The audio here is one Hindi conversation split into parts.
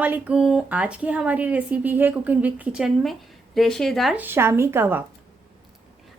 अस्सलाम वालेकुम। आज की हमारी रेसिपी है कुकिंग विद किचन में रेशेदार शामी कबाब।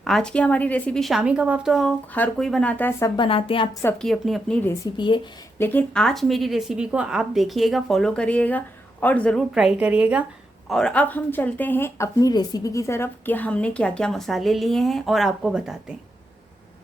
आज की हमारी रेसिपी शामी कबाब तो हर कोई बनाता है, सब बनाते हैं, आप सबकी अपनी अपनी रेसिपी है। लेकिन आज मेरी रेसिपी को आप देखिएगा, फॉलो करिएगा और ज़रूर ट्राई करिएगा। और अब हम चलते हैं अपनी रेसिपी की तरफ कि हमने क्या क्या मसाले लिए हैं और आपको बताते हैं।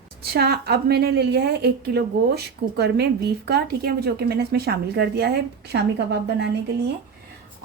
अच्छा, अब मैंने ले लिया है 1 किलो गोश्त कुकर में बीफ का, ठीक है, जो कि मैंने इसमें शामिल कर दिया है शामी कबाब बनाने के लिए।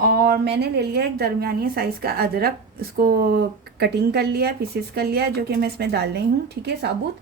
और मैंने ले लिया एक दरमियानी साइज़ का अदरक, इसको कटिंग कर लिया है, पीसेस कर लिया है, जो कि मैं इसमें डाल रही हूँ, ठीक है, साबुत।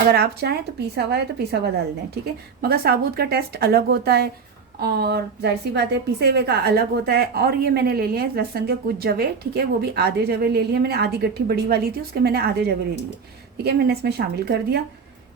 अगर आप चाहें तो पीसा हुआ है तो पीसा हुआ डाल दें, ठीक है, मगर साबुत का टेस्ट अलग होता है और जाहिर सी बात है पीसे हुए का अलग होता है। और ये मैंने ले लिए लहसुन के कुछ जवे, ठीक है, वो भी आधे जवे ले लिए मैंने, आधी गट्ठी बड़ी वाली थी उसके मैंने आधे जवे ले लिए, ठीक है, मैंने इसमें शामिल कर दिया।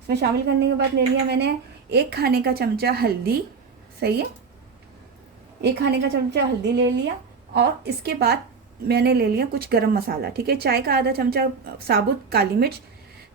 इसमें शामिल करने के बाद ले लिया मैंने 1 खाने का चमचा हल्दी, सही है, 1 खाने का चमचा हल्दी ले लिया। और इसके बाद मैंने ले लिया कुछ गरम मसाला, ठीक है, चाय का आधा चमचा साबुत काली मिर्च,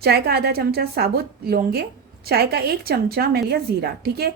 चाय का आधा चमचा साबुत लौंगे, चाय का 1 चमचा मैंने लिया ज़ीरा, ठीक है,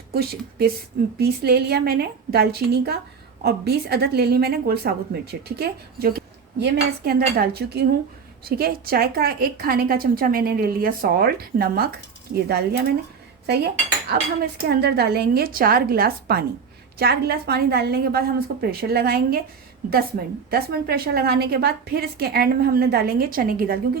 कुछ पीस ले लिया मैंने दालचीनी का, और 20 अदद ले ली मैंने गोल साबुत मिर्च, ठीक है, जो कि ये मैं इसके अंदर डाल चुकी हूँ, ठीक है। चाय का 1 खाने का चमचा मैंने ले लिया सॉल्ट, नमक, ये डाल लिया मैंने, सही है। अब हम इसके अंदर डालेंगे 4 गिलास पानी। 4 गिलास पानी डालने के बाद हम इसको प्रेशर लगाएंगे 10 मिनट। 10 मिनट प्रेशर लगाने के बाद फिर इसके एंड में हमने डालेंगे चने की दाल, क्योंकि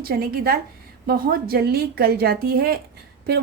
चने की दाल बहुत जल्दी गल जाती है, फिर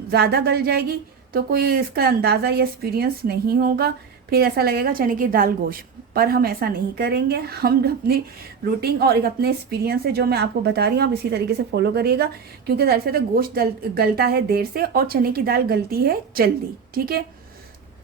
ज़्यादा गल जाएगी तो कोई इसका अंदाज़ा या एक्सपीरियंस नहीं होगा, फिर ऐसा लगेगा चने की दाल गोश्त। पर हम ऐसा नहीं करेंगे, हम अपनी रूटीन और एक अपने एक्सपीरियंस से जो मैं आपको बता रही हूँ आप इसी तरीके से फॉलो करिएगा, क्योंकि दरअसल तो गोश्त गलता है देर से और चने की दाल गलती है जल्दी, ठीक है।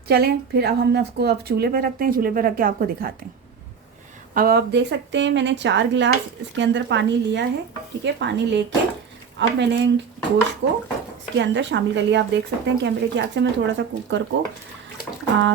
चलें फिर अब हम उसको अब चूल्हे पर रखते हैं, चूल्हे पर रख के आपको दिखाते हैं। अब आप देख सकते हैं मैंने 4 गिलास इसके अंदर पानी लिया है, ठीक है, पानी लेके अब मैंने गोश्त को इसके अंदर शामिल कर लिया। आप देख सकते हैं कैमरे की आग से मैं थोड़ा सा कुकर को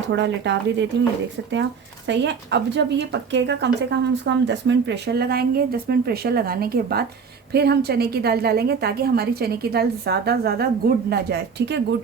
थोड़ा लिटा भी देती हूँ, ये देख सकते हैं आप, सही है। अब जब ये पकेगा कम से कम उसको हम 10 मिनट प्रेशर लगाएंगे। 10 मिनट प्रेशर लगाने के बाद फिर हम चने की दाल डालेंगे, ताकि हमारी चने की दाल ज़्यादा गुड़ ना जाए, ठीक है। गुड़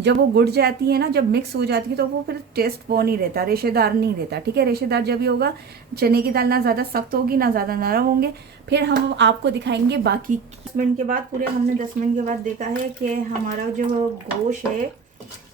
जब वो गुड़ जाती है ना, जब मिक्स हो जाती है तो वो फिर टेस्ट वो नहीं रहता, रेशेदार नहीं रहता, ठीक है। रेशेदार जब ये होगा, चने की दाल ना ज़्यादा सख्त होगी ना ज़्यादा नरम होंगे। फिर हम आपको दिखाएंगे बाकी 10 मिनट के बाद, पूरे हमने 10 मिनट के बाद देखा है कि हमारा जो गोश्त है,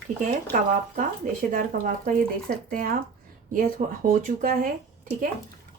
ठीक है, कबाब का, रेशेदार कबाब का, ये देख सकते हैं आप, ये हो चुका है, ठीक है।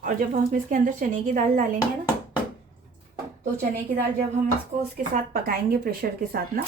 और जब हम इसके अंदर चने की दाल डालेंगे ना, तो चने की दाल जब हम इसको उसके साथ पकाएंगे प्रेशर के साथ ना,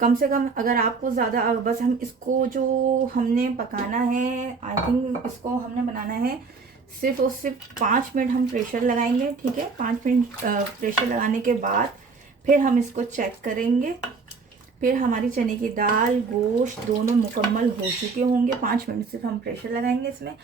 कम से कम अगर आपको ज़्यादा बस हम इसको जो हमने पकाना है, आई थिंक इसको हमने बनाना है सिर्फ और सिर्फ 5 मिनट हम प्रेशर लगाएंगे, ठीक है। 5 मिनट प्रेशर लगाने के बाद फिर हम इसको चेक करेंगे, फिर हमारी चने की दाल गोश्त दोनों मुकम्मल हो चुके होंगे। 5 मिनट सिर्फ हम प्रेशर लगाएंगे इसमें।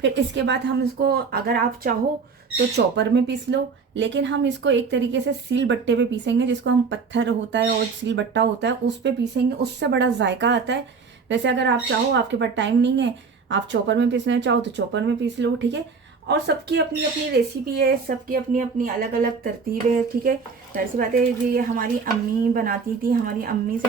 फिर इसके बाद हम इसको, अगर आप चाहो तो चॉपर में पीस लो, लेकिन हम इसको एक तरीके से सील बट्टे पे पीसेंगे, जिसको हम पत्थर होता है और सील बट्टा होता है उस पे पीसेंगे, उससे बड़ा जायका आता है। वैसे अगर आप चाहो, आपके पास टाइम नहीं है, आप चॉपर में पीसना चाहो तो चॉपर में पीस लो, ठीक है। और सबकी अपनी अपनी रेसिपी है, सबकी अपनी अपनी अलग अलग तरतीब है, ठीक है। ऐसी बात है, ये हमारी अम्मी बनाती थी, हमारी अम्मी से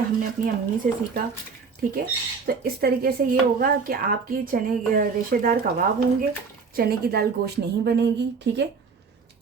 हमने अपनी अम्मी से सीखा, ठीक है। तो इस तरीके से ये होगा कि आपकी चने रेशेदार कबाब होंगे, चने की दाल गोश्त नहीं बनेगी, ठीक है।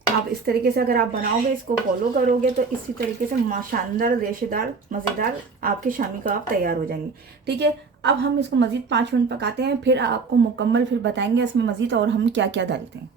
आप इस तरीके से अगर आप बनाओगे, इसको फॉलो करोगे, तो इसी तरीके से शानदार रेशेदार मज़ेदार आपके शामी कबाब तैयार हो जाएंगे, ठीक है। अब हम इसको मज़ीद 5 मिनट पकाते हैं, फिर आपको मुकम्मल फिर बताएंगे इसमें मज़ीद और हम क्या क्या डालते हैं।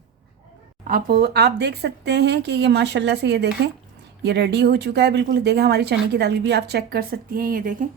आप देख सकते हैं कि ये माशाल्लाह से, ये देखें, ये रेडी हो चुका है बिल्कुल। देखें हमारी चने की दाल भी आप चेक कर सकती हैं, ये देखें,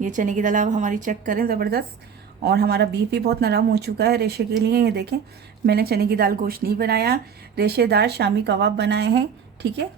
ये चने की दाल आप हमारी चेक करें, ज़बरदस्त। और हमारा बीफ भी बहुत नरम हो चुका है रेशे के लिए, ये देखें, मैंने चने की दाल गोश्त नहीं बनाया, रेशेदार शामी कबाब बनाए हैं, ठीक है,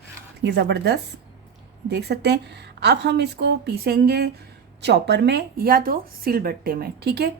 ये ज़बरदस्त देख सकते हैं। अब हम इसको पीसेंगे चॉपर में या तो सिलबट्टे में, ठीक है।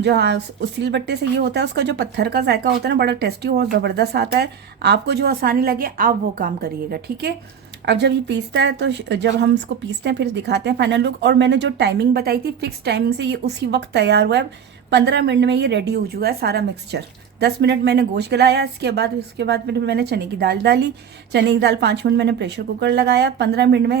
जो उस सिलबट्टे से ये होता है, उसका जो पत्थर का जायका होता है ना, बड़ा टेस्टी और ज़बरदस्त आता है। आपको जो आसानी लगे आप वो काम करिएगा, ठीक है। अब जब ये पीसता है, तो जब हम इसको पीसते हैं फिर दिखाते हैं फाइनल लुक। और मैंने जो टाइमिंग बताई थी, फिक्स टाइमिंग से ये उसी वक्त तैयार हुआ है। 15 मिनट में ये रेडी हो चुका है सारा मिक्सचर। 10 मिनट मैंने गोश्त गलाया, उसके बाद फिर मैंने चने की दाल डाली, चने की दाल 5 मिनट मैंने प्रेशर कुकर लगाया। 15 मिनट में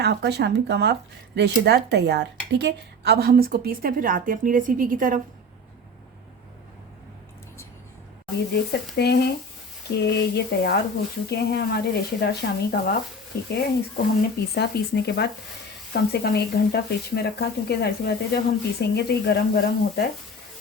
आपका शामी कबाब रेशेदार तैयार, ठीक है। अब हम इसको पीसते हैं, फिर आते हैं अपनी रेसिपी की तरफ। ये देख सकते हैं कि ये तैयार हो चुके हैं हमारे रेशेदार शामी कबाब। ठीक है, इसको हमने पीसने के बाद कम से कम 1 घंटा फ्रिज में रखा, क्योंकि जाहिर सी बात है जब हम पीसेंगे तो ये गरम गरम होता है।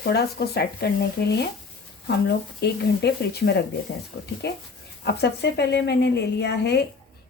थोड़ा इसको सेट करने के लिए हम लोग 1 घंटे फ्रिज में रख देते हैं इसको। ठीक है, अब सबसे पहले मैंने ले लिया है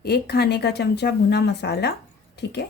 1 खाने का चमचा भुना मसाला। ठीक है,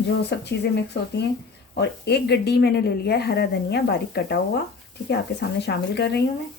जो सब चीज़ें मिक्स होती हैं, और 1 गड्डी मैंने ले लिया है हरा धनिया बारीक कटा हुआ। ठीक है, आपके सामने शामिल कर रही हूँ मैं।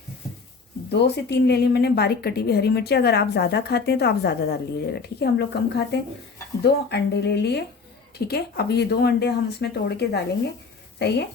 2 से 3 ले ली मैंने बारीक कटी हुई हरी मिर्ची। अगर आप ज़्यादा खाते हैं तो आप ज़्यादा डाल लीजिएगा। ठीक है, हम लोग कम खाते हैं। 2 अंडे ले लिए। ठीक है, अब ये 2 अंडे हम इसमें तोड़ के डालेंगे। सही है,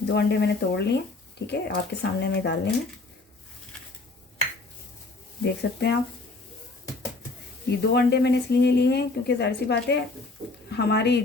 2 अंडे मैंने तोड़ लिए। ठीक है, आपके सामने में डाल लेंगे। देख सकते हैं आप, ये 2 अंडे मैंने इसलिए लिए हैं क्योंकि ज़ाहिर सी बात है हमारी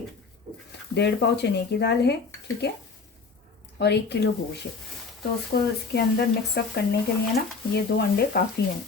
1.5 पाव चने की दाल है। ठीक है, और 1 किलो गोश्त है, तो उसको इसके अंदर मिक्सअप करने के लिए ना ये 2 अंडे काफ़ी हैं।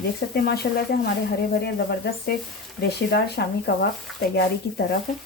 देख सकते हैं माशाल्लाह से हमारे हरे भरे ज़बरदस्त से रेशेदार शामी कबाब तैयारी की तरफ है।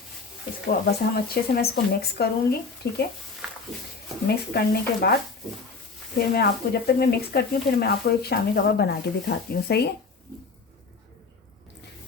इसको बस हम अच्छे से मैं इसको मिक्स करूँगी। ठीक है, मिक्स करने के बाद फिर मैं आपको, जब तक मैं मिक्स करती हूँ, फिर मैं आपको एक शामी कबाब बना के दिखाती हूँ। सही है,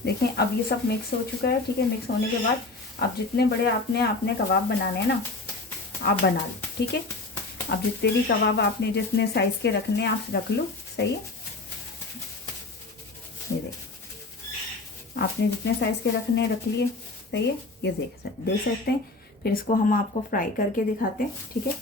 देखें अब ये सब मिक्स हो चुका है। ठीक है, मिक्स होने के बाद अब जितने बड़े आपने कबाब बनाने हैं ना, आप बना लो। ठीक है, अब जितने भी कबाब आपने जितने साइज़ के रखने हैं आप रख लो। सही है, ये देखिए आपने जितने साइज़ के रखने हैं रख लिए। सही है, ये देख सकते हैं। फिर इसको हम आपको फ्राई करके दिखाते हैं। ठीक है,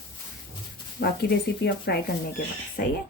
बाकी रेसिपी आप फ्राई करने के बाद। सही है,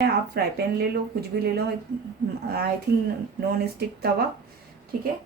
आप फ्राई पैन ले लो, कुछ भी ले लो, आई थिंक नॉन स्टिक तवा। ठीक है,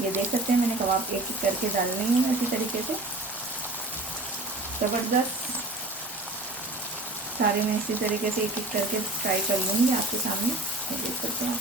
ये देख सकते हैं मैंने कबाब एक एक करके डाल रही हूँ इसी तरीके से ज़बरदस्त सारे मैं इसी तरीके से एक एक करके फ्राई कर लूँगी आपके सामने। ये देख सकते हैं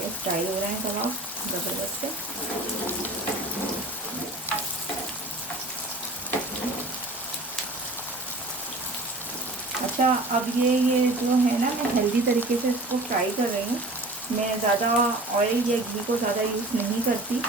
ये फ्राई हो रहे हैं कबाब ज़बरदस्त से। अच्छा, अब ये जो है ना, मैं हेल्दी तरीके से इसको फ्राई कर रही हूँ। मैं ज़्यादा ऑयल या घी को ज़्यादा यूज़ नहीं करती,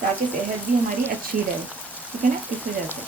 ताकि सेहत भी हमारी अच्छी रहे। ठीक है ना, इस वजह से।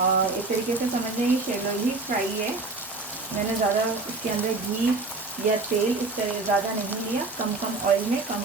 और एक तरीके से समझ लें शैलो ही फ्राई है। मैंने ज़्यादा इसके अंदर घी या तेल इस तरह ज़्यादा नहीं लिया, कम ऑयल में कम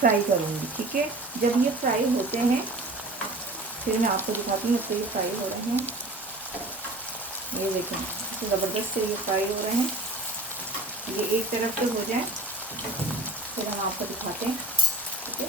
फ्राई करूँगी। ठीक है, जब ये फ्राई होते हैं फिर मैं आपको दिखाती हूँ। तो ये फ्राई हो रहे हैं, ये देखें तो ज़बरदस्त से ये फ्राई हो रहे हैं। ये एक तरफ से हो जाए फिर हम आपको दिखाते हैं। ठीक है,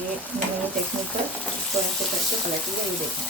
ये मैंने टेक्निक पर इसको ऐसे करके पलट लिया। ये देखें,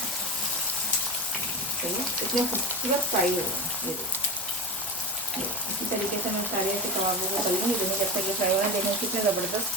सही है, इतना खूबसूरत फ्राई हो रहा है। ये देखिए, इसी तरीके से मैं सारे ऐसे कबाबों को तलूँगी जब तक ये फ्राई हो रहा है। देखें कितने ज़बरदस्त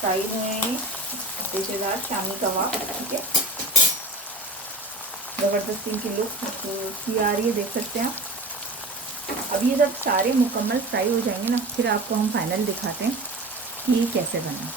फ्राई हुए हैं रेशेदार शामी कबाब। ठीक है, ज़बरदस्त इनकी लुक आ रही है, देख सकते हैं आप। अब ये जब सारे मुकम्मल फ्राई हो जाएंगे ना, फिर आपको हम फाइनल दिखाते हैं कि ये कैसे बना।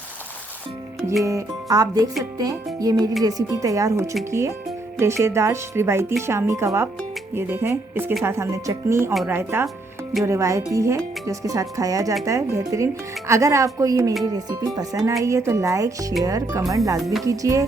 ये आप देख सकते हैं ये मेरी रेसिपी तैयार हो चुकी है, रेशेदार रिवायती शामी कबाब। ये देखें, इसके साथ हमने चटनी और रायता जो रिवायती है, जो इसके साथ खाया जाता है, बेहतरीन। अगर आपको ये मेरी रेसिपी पसंद आई है तो लाइक शेयर कमेंट लाजमी कीजिए।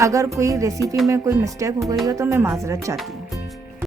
अगर कोई रेसिपी में कोई मिस्टेक हो गई हो तो मैं माजरत चाहती हूँ।